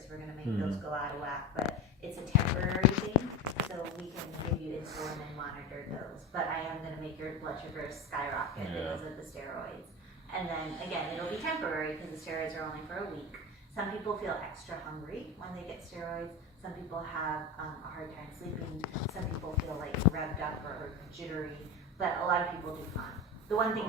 sugars. We're going to make those go out of whack, but it's a temporary thing, so we can give you insulin and monitor those. But I am going to make your blood sugars skyrocket because of the steroids. And then again, it'll be temporary because the steroids are only for a week. Some people feel extra hungry when they get steroids. Some people have a hard time sleeping. Some people feel like revved up or jittery, but a lot of people do fine. The one thing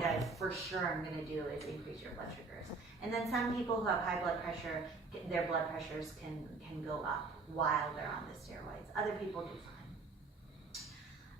that I for sure I'm going to do is increase your blood sugars. And then some people who have high blood pressure, their blood pressures can go up while they're on the steroids. Other people do fine.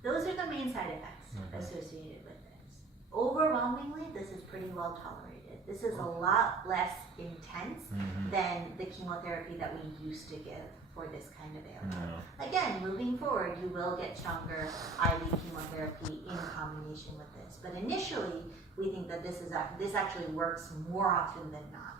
Those are the main side effects associated with this. Overwhelmingly, this is pretty well tolerated. This is a lot less intense than the chemotherapy that we used to give for this kind of ailment. Again, moving forward, you will get stronger IV chemotherapy in combination with this. But initially, we think that this actually works more often than not.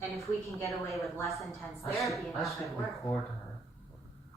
And if we can get away with less intense therapy and have it work. Record her.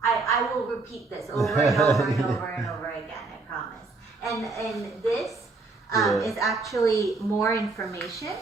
I will repeat this over and over and over and over again, I promise. And this is actually more information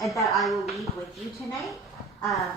that I will leave with you tonight.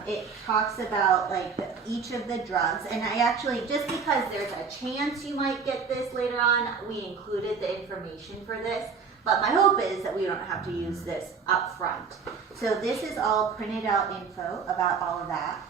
It talks about like each of the drugs, and I actually, just because there's a chance you might get this later on, we included the information for this. But my hope is that we don't have to use this up front. So this is all printed out info about all of that.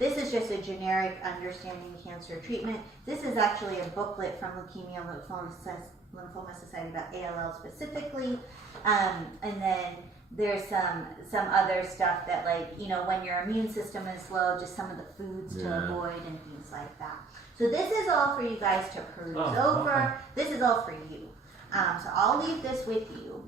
This is just a generic understanding cancer treatment. This is actually a booklet from Leukemia Lymphoma Society about ALL specifically. And then there's some other stuff that, like, you know, when your immune system is low, just some of the foods to avoid and things like that. So this is all for you guys to peruse over. This is all for you. So I'll leave this with you.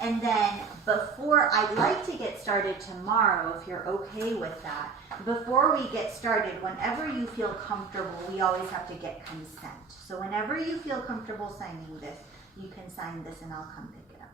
And then before, I'd like to get started tomorrow, if you're okay with that. Before we get started, whenever you feel comfortable, we always have to get consent. So whenever you feel comfortable signing this, you can sign this and I'll come pick it up.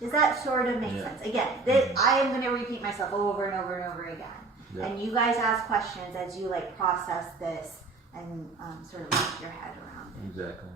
Does that sort of make sense? Again, I am going to repeat myself over and over and over again. And you guys ask questions as you like process this and sort of wrap your head around it. Exactly.